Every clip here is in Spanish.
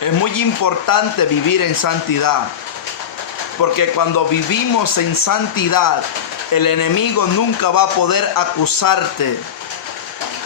Es muy importante vivir en santidad, porque cuando vivimos en santidad, el enemigo nunca va a poder acusarte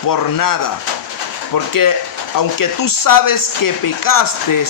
por nada. Porque aunque tú sabes que pecaste,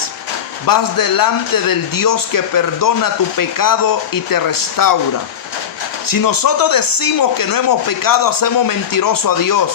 vas delante del Dios que perdona tu pecado y te restaura. Si nosotros decimos que no hemos pecado, hacemos mentiroso a Dios.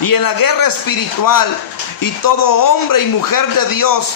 Y en la guerra espiritual, y todo hombre y mujer de Dios,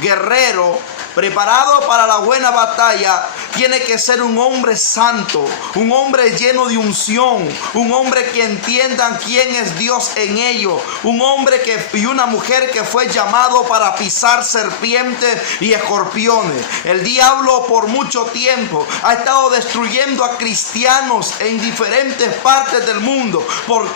guerrero, preparado para la buena batalla, tiene que ser un hombre santo, un hombre lleno de unción, un hombre que entienda quién es Dios en ello, un hombre y una mujer que fue llamado para pisar serpientes y escorpiones. El diablo por mucho tiempo ha estado destruyendo a cristianos en diferentes partes del mundo por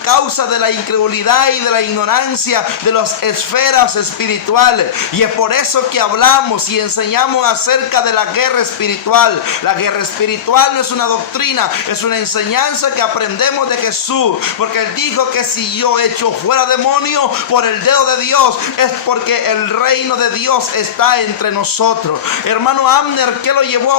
causa de la incredulidad y de la ignorancia de las esferas espirituales. Y es por eso que hablamos y enseñamos acerca de la guerra espiritual. La guerra espiritual no es una doctrina, es una enseñanza que aprendemos de Jesús, porque Él dijo que si yo echo fuera demonios por el dedo de Dios, es porque el reino de Dios está entre nosotros. Hermano Abner, ¿qué lo llevó a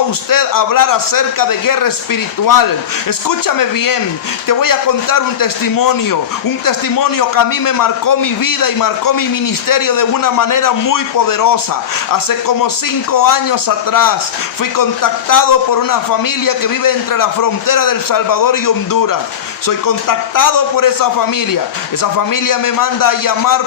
usted a hablar acerca de guerra espiritual? Escúchame bien, te voy a contar un testimonio que a mí me marcó mi vida y marcó mi ministerio de una manera muy poderosa. Hace como 5 años atrás fui contactado por una familia que vive entre la frontera del Salvador y Honduras. Soy contactado por esa familia. Esa familia me manda a llamar,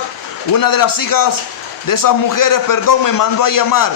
una de las hijas de esas mujeres, me mandó a llamar.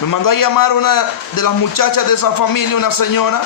Me mandó a llamar una de las muchachas de esa familia, una señora,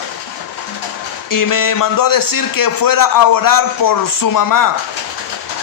y me mandó a decir que fuera a orar por su mamá,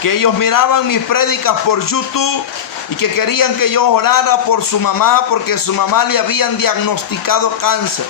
que ellos miraban mis prédicas por YouTube y que querían que yo orara por su mamá porque su mamá le habían diagnosticado cáncer.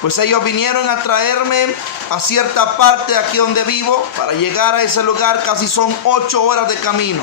Pues ellos vinieron a traerme a cierta parte aquí donde vivo. Para llegar a ese lugar casi son 8 horas de camino.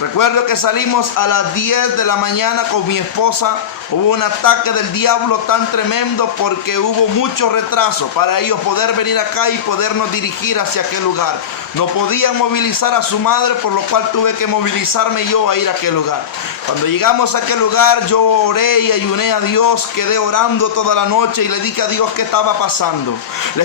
Recuerdo que salimos a las 10 de la mañana con mi esposa. Hubo un ataque del diablo tan tremendo porque hubo mucho retraso para ellos poder venir acá y podernos dirigir hacia aquel lugar. No podían movilizar a su madre, por lo cual tuve que movilizarme yo a ir a aquel lugar. Cuando llegamos a aquel lugar, yo oré y ayuné a Dios, quedé orando toda la noche y le dije a Dios qué estaba pasando. La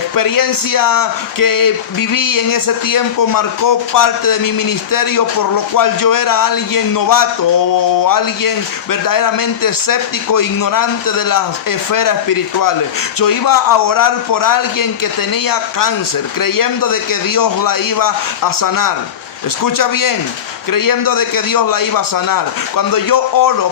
experiencia que viví en ese tiempo marcó parte de mi ministerio, por lo cual yo era alguien novato o alguien verdaderamente escéptico e ignorante de las esferas espirituales. Yo iba a orar por alguien que tenía cáncer, creyendo de que Dios la iba a sanar. Escucha bien, creyendo de que Dios la iba a sanar. Cuando yo oro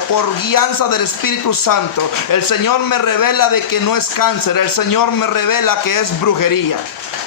por guianza del Espíritu Santo, el Señor me revela de que no es cáncer, el Señor me revela que es brujería.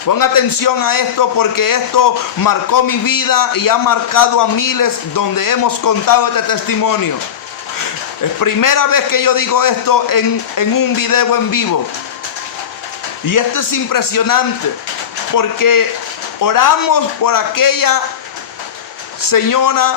Pon atención a esto porque esto marcó mi vida y ha marcado a miles donde hemos contado este testimonio. Es primera vez que yo digo esto en un video en vivo. Y esto es impresionante porque oramos por aquella señora.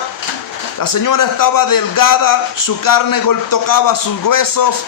La señora estaba delgada, su carne tocaba sus huesos,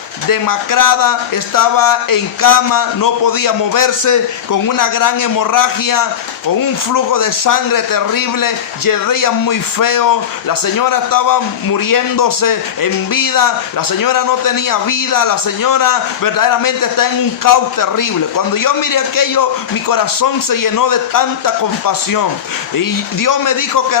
demacrada, estaba en cama, no podía moverse, con una gran hemorragia, con un flujo de sangre terrible, yedría muy feo. La señora estaba muriéndose en vida, la señora no tenía vida, la señora verdaderamente está en un caos terrible. Cuando yo miré aquello, mi corazón se llenó de tanta compasión y Dios me dijo que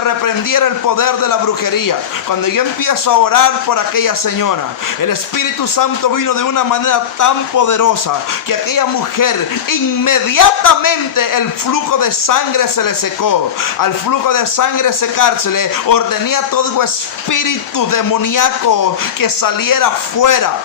reprendiera el poder de la brujería. Cuando yo empiezo a orar por aquella señora, el Espíritu Santo vino de una manera tan poderosa que aquella mujer inmediatamente el flujo de sangre se le secó. Al flujo de sangre secársele, ordené a todo espíritu demoníaco que saliera fuera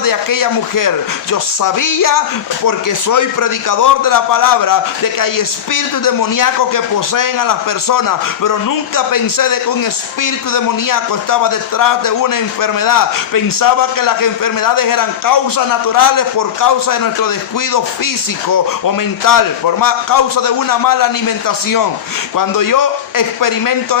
de aquella mujer. Yo sabía, porque soy predicador de la palabra, de que hay espíritus demoníacos que poseen a las personas, pero nunca pensé de que un espíritu demoníaco estaba detrás de una enfermedad. Pensaba que las enfermedades eran causas naturales por causa de nuestro descuido físico o mental, por causa causa de una mala alimentación. Cuando yo experimento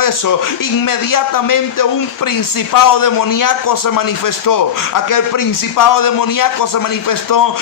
eso, inmediatamente un principado demoníaco se manifestó. Aquel principado demoníaco se manifestó,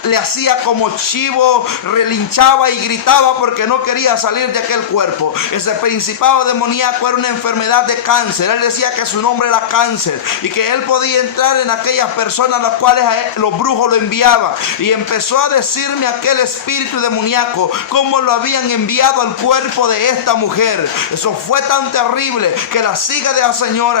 le hacía como chivo, relinchaba y gritaba porque no quería salir de aquel cuerpo. Ese principado demoníaco era una enfermedad de cáncer. Él decía que su nombre era cáncer y que él podía entrar en aquellas personas a las cuales los brujos lo enviaban. Y empezó a decirme aquel espíritu demoníaco cómo lo habían enviado al cuerpo de esta mujer. Eso fue tan terrible que la hija de la señora,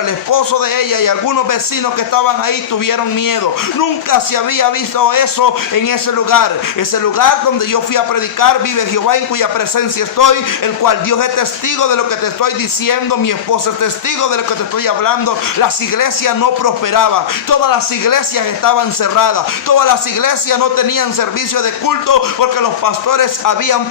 el esposo de ella y algunos vecinos que estaban ahí tuvieron miedo. Nunca se había visto eso en ese lugar. Ese lugar donde yo fui a predicar, vive Jehová en cuya presencia estoy, el cual Dios es testigo de lo que te estoy diciendo, mi esposa es testigo de lo que te estoy hablando. Las iglesias no prosperaban, todas las iglesias estaban cerradas, todas las iglesias no tenían servicio de culto porque los pastores habían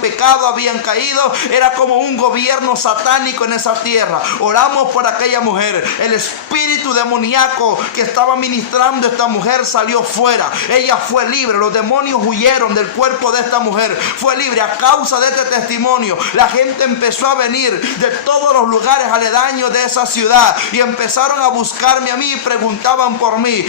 pecado, habían caído. Era como un gobierno satánico en esa tierra. Oramos por aquella mujer. El espíritu demoníaco que estaba ministrando esta mujer salió fuera. Ella fue libre. Los demonios huyeron del cuerpo de esta mujer. Fue libre a causa de este testimonio. La gente empezó a venir de todos los lugares aledaños de esa ciudad y empezaron a buscarme a mí y preguntaban por mí,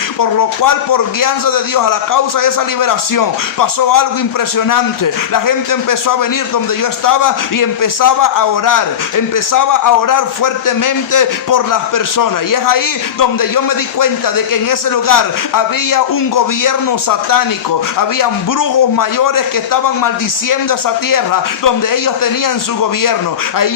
por lo cual, por guianza de Dios, a la causa de esa liberación pasó algo impresionante. La gente empezó a venir donde yo estaba y empezaba a orar fuertemente por las personas. Y es ahí donde yo me di cuenta de que en ese lugar había un gobierno satánico, habían brujos mayores que estaban maldiciendo esa tierra donde ellos tenían su gobierno. Ahí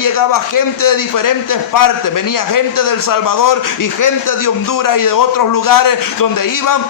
llegaba gente de diferentes partes, venía gente de El Salvador y gente de Honduras y de otros lugares donde iban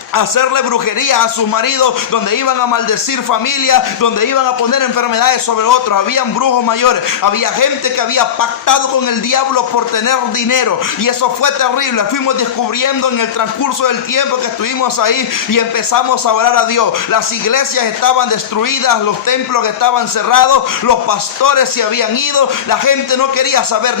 a hacerle brujería a sus maridos, donde iban a maldecir familias, donde iban a poner enfermedades sobre otros. Habían brujos mayores, había gente que había pactado con el diablo por tener dinero, y eso fue terrible. Fuimos descubriendo en el transcurso del tiempo que estuvimos ahí y empezamos a orar a Dios. Las iglesias estaban destruidas, los templos estaban cerrados, los pastores se habían ido, la gente no quería saber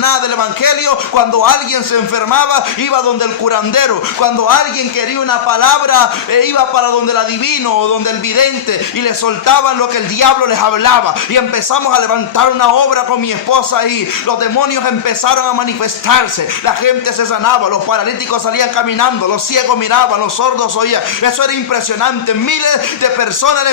nada del evangelio. Cuando alguien se enfermaba, iba donde el curandero. Cuando alguien quería una palabra, iba para donde el adivino o donde el vidente y le soltaban lo que el diablo les hablaba. Y empezamos a levantar una obra con mi esposa ahí. Los demonios empezaron a manifestarse, la gente se sanaba, los paralíticos salían caminando, los ciegos miraban, los sordos oían. Eso era impresionante. Miles de personas le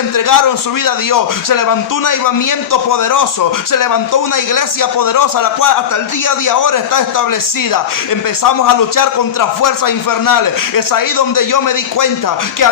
entregaron su vida a Dios. Se levantó un avivamiento poderoso, se levantó una iglesia poderosa, la cual hasta el día de ahora está establecida. Empezamos a luchar contra fuerzas infernales. Es ahí donde yo me di cuenta que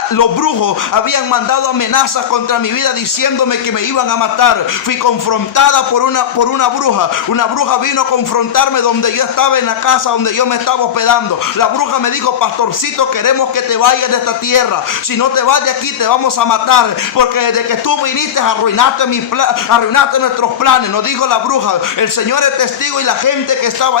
los brujos habían mandado amenazas contra mi vida diciéndome que me iban a matar. Fui confrontada por una bruja. Una bruja vino a confrontarme donde yo estaba, en la casa donde yo me estaba hospedando. La bruja me dijo: pastorcito, queremos que te vayas de esta tierra. Si no te vas de aquí, te vamos a matar, porque desde que tú viniste arruinaste nuestros planes. Nos dijo la bruja. El Señor es testigo y la gente que estaba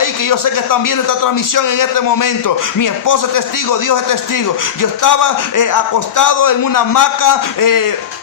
ahí, que yo sé que están viendo esta transmisión en este momento. Mi esposa es testigo, Dios es testigo. Yo estaba acostado en una hamaca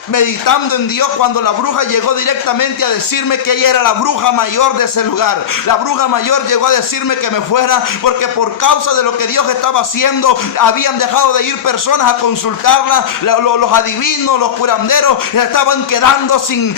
meditando en Dios cuando la bruja llegó directamente a decirme que ella era la bruja mayor de ese lugar. La bruja mayor llegó a decirme que me fuera porque por causa de lo que Dios estaba haciendo habían dejado de ir personas a consultarla. Los adivinos, los curanderos estaban quedando sin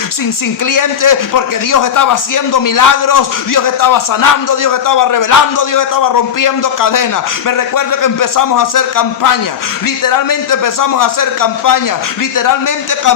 clientes porque Dios estaba haciendo milagros, Dios estaba sanando, Dios estaba revelando, Dios estaba rompiendo cadenas. Me recuerdo que empezamos a hacer campañas. Literalmente empezamos a hacer campañas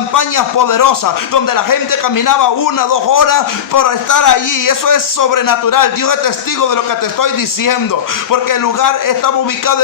campañas poderosas donde la gente caminaba 1 o 2 horas por estar allí. Eso es sobrenatural. Dios es testigo de lo que te estoy diciendo, porque el lugar estaba ubicado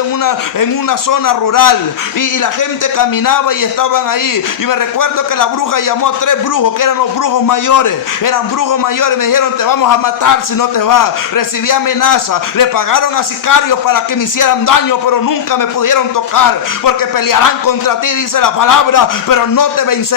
en una zona rural y la gente caminaba y estaban ahí. Y me recuerdo que la bruja llamó a 3 brujos que eran los brujos mayores. Eran brujos mayores. Me dijeron: te vamos a matar si no te vas. Recibí amenazas. Le pagaron a sicarios para que me hicieran daño, pero nunca me pudieron tocar, porque pelearán contra ti, dice la palabra, pero no te vencerán.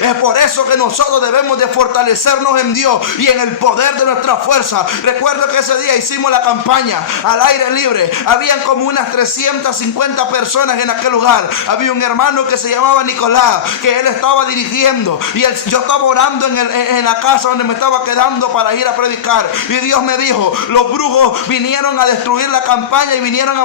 Es por eso que nosotros debemos de fortalecernos en Dios y en el poder de nuestra fuerza. Recuerdo que ese día hicimos la campaña al aire libre. Habían como unas 350 personas en aquel lugar. Había un hermano que se llamaba Nicolás, que él estaba dirigiendo, y yo estaba orando en la casa donde me estaba quedando para ir a predicar. Y Dios me dijo: los brujos vinieron a destruir la campaña y vinieron a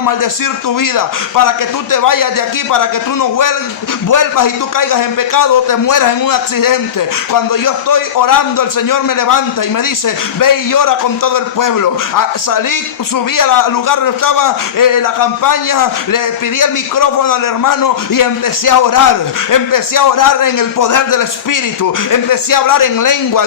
maldecir tu vida para que tú te vayas de aquí, para que tú no vuelvas y tú caigas en pecado o te te mueras en un accidente. Cuando yo estoy orando, el Señor me levanta y me dice, ve y ora con todo el pueblo. Salí, subí al lugar donde estaba la campaña, le pedí el micrófono al hermano y empecé a orar. Empecé a orar en el poder del Espíritu. Empecé a hablar en lengua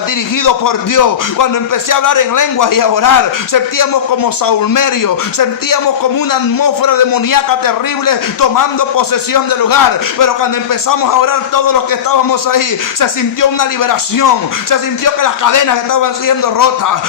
dirigido por Dios. Cuando empecé a hablar en lengua y a orar, sentíamos como sahumerio, sentíamos como una atmósfera demoníaca terrible tomando posesión del lugar. Pero cuando empezamos a orar, todos los que estábamos ahí, se sintió una liberación. Se sintió que las cadenas estaban siendo rotas.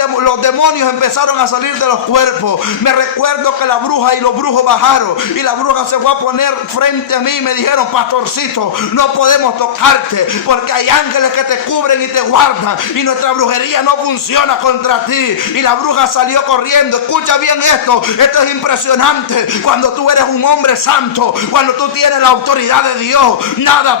Los demonios empezaron a salir de los cuerpos. Me recuerdo que la bruja y los brujos bajaron, y la bruja se fue a poner frente a mí y me dijeron, pastorcito, no podemos tocarte porque hay ángeles que te cubren y te guardan, y nuestra brujería no funciona contra ti. Y la bruja salió corriendo. Escucha bien esto es impresionante. Cuando tú eres un hombre santo, cuando tú tienes la autoridad de Dios, nada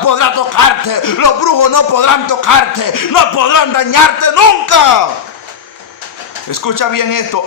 podrá tocarte. Los brujos no podrán tocarte, no podrán dañarte nunca. Escucha bien esto.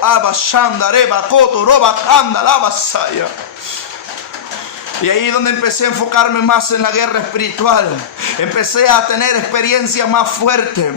Y ahí es donde empecé a enfocarme más en la guerra espiritual. Empecé a tener experiencias más fuertes,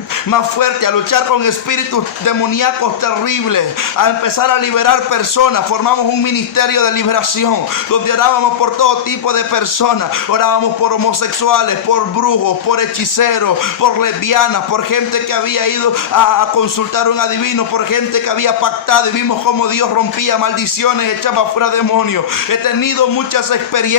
a luchar con espíritus demoníacos terribles, a empezar a liberar personas. Formamos un ministerio de liberación, donde orábamos por todo tipo de personas. Orábamos por homosexuales, por brujos, por hechiceros, por lesbianas, por gente que había ido a consultar a un adivino, por gente que había pactado, y vimos cómo Dios rompía maldiciones, echaba fuera demonios. He tenido muchas experiencias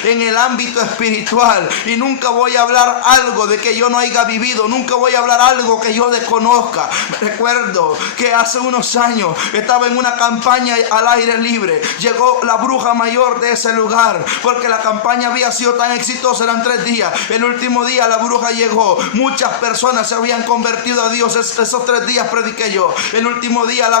en el ámbito espiritual, y nunca voy a hablar algo de que yo no haya vivido, nunca voy a hablar algo que yo desconozca. Recuerdo que hace unos años estaba en una campaña al aire libre. Llegó la bruja mayor de ese lugar, porque la campaña había sido tan exitosa, eran 3 días. El último día la bruja llegó, muchas personas se habían convertido a Dios. Esos 3 días prediqué yo. El último día la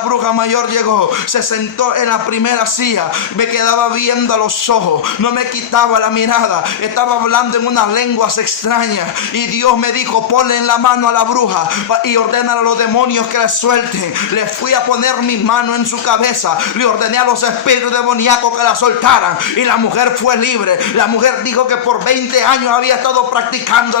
bruja mayor llegó, se sentó en la primera silla, me quedaba viendo a los ojos, no me quitaba la mirada, estaba hablando en unas lenguas extrañas, y Dios me dijo, ponle en la mano a la bruja y ordena a los demonios que la suelten. Le fui a poner mi mano en su cabeza, le ordené a los espíritus demoníacos que la soltaran, y la mujer fue libre. La mujer dijo que por 20 años había estado practicando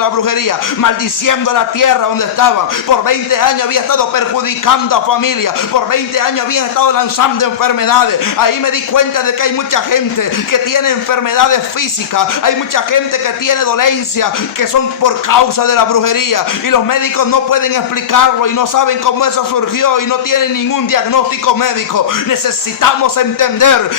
la brujería, maldiciendo la tierra donde estaba. Por 20 años había estado perjudicando a familia, por 20 años había estado lanzando enfermedades. Ahí me di cuenta de que hay mucha gente que tiene enfermedades físicas, hay mucha gente que tiene dolencias que son por causa de la brujería, y los médicos no pueden explicarlo y no saben cómo eso surgió y no tienen ningún diagnóstico médico. Necesitamos entender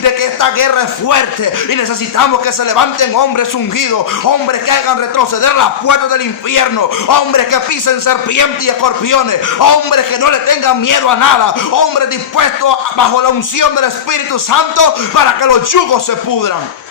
de que esta guerra es fuerte, y necesitamos que se levanten hombres ungidos, hombres que hagan retroceder las puertas del infierno, hombres que pisen serpientes y escorpiones, hombres que no le tengan miedo a nada, hombres dispuestos bajo la unción del Espíritu Santo para que los yugos se pudran.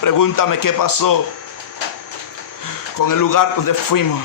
Pregúntame qué pasó con el lugar donde fuimos,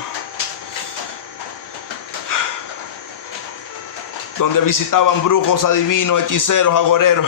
donde visitaban brujos, adivinos, hechiceros, agoreros.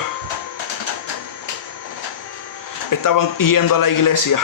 Estaban yendo a la iglesia.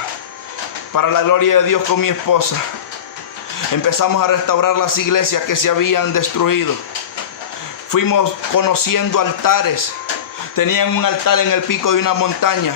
Para la gloria de Dios, con mi esposa empezamos a restaurar las iglesias que se habían destruido. Fuimos conociendo altares. Tenían un altar en el pico de una montaña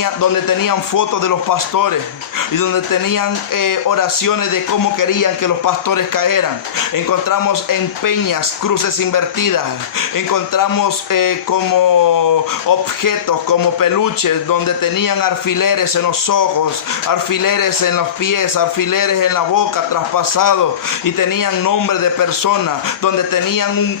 donde tenían fotos de los pastores, y donde tenían oraciones de cómo querían que los pastores caeran. Encontramos en peñas cruces invertidas, encontramos como objetos, como peluches, donde tenían alfileres en los ojos, alfileres en los pies, alfileres en la boca traspasados, y tenían nombres de personas, donde tenían un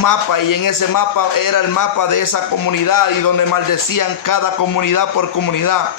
mapa, y en ese mapa era el mapa de esa comunidad, y donde maldecían cada comunidad por comunidad.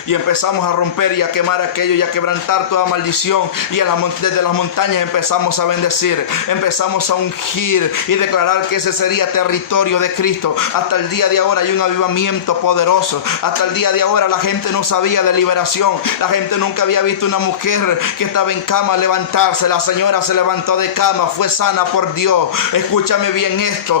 Y empezamos a romper y a quemar aquello y a quebrantar toda maldición. Y desde las montañas empezamos a bendecir, empezamos a ungir y declarar que ese sería territorio de Cristo. Hasta el día de ahora hay un avivamiento poderoso. Hasta el día de ahora la gente no sabía de liberación. La gente nunca había visto una mujer que estaba en cama levantarse. La señora se levantó de cama, fue sana por Dios. Escúchame bien esto.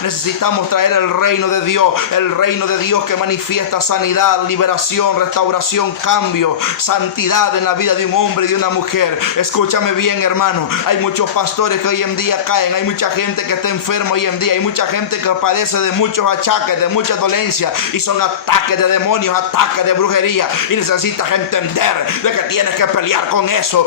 Necesitamos traer el reino de Dios. El reino de Dios que manifiesta sanidad, liberación, restauración, transformación, cambio, santidad en la vida de un hombre y de una mujer. Escúchame bien, hermano. Hay muchos pastores que hoy en día caen. Hay mucha gente que está enferma hoy en día. Hay mucha gente que padece de muchos achaques, de muchas dolencias. Y son ataques de demonios, ataques de brujería. Y necesitas entender de que tienes que pelear con eso,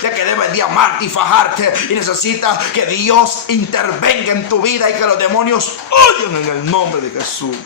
de que debes de amarte y fajarte. Y necesitas que Dios intervenga en tu vida y que los demonios huyan en el nombre de Jesús.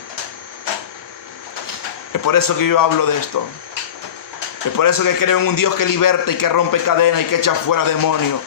Es por eso que yo hablo de esto. Es por eso que creo en un Dios que liberta y que rompe cadenas y que echa fuera demonios.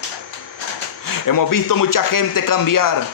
Hemos visto mucha gente cambiar.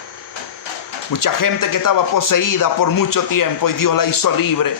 Mucha gente que estaba poseída por mucho tiempo y Dios la hizo libre.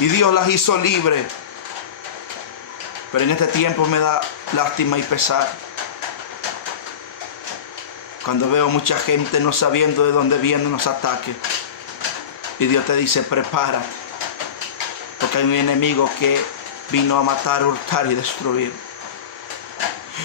Y Dios las hizo libre. Pero en este tiempo me da lástima y pesar cuando veo mucha gente no sabiendo de dónde vienen los ataques. Y Dios te dice, prepárate, porque hay un enemigo que vino a matar, hurtar y destruir.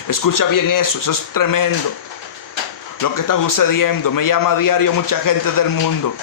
Escucha bien eso es tremendo lo que está sucediendo. Me llama a diario mucha gente del mundo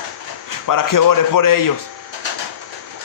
para que ore por ellos,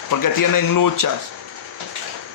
porque tienen luchas,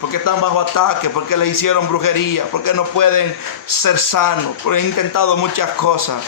porque están bajo ataque, porque les hicieron brujería, porque no pueden ser sanos, porque han intentado muchas cosas.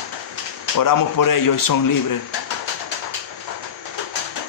Oramos por ellos y son libres.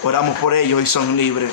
Oramos por ellos y son libres.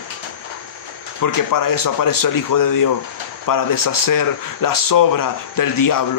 Porque para eso apareció el Hijo de Dios, para deshacer las obras del diablo.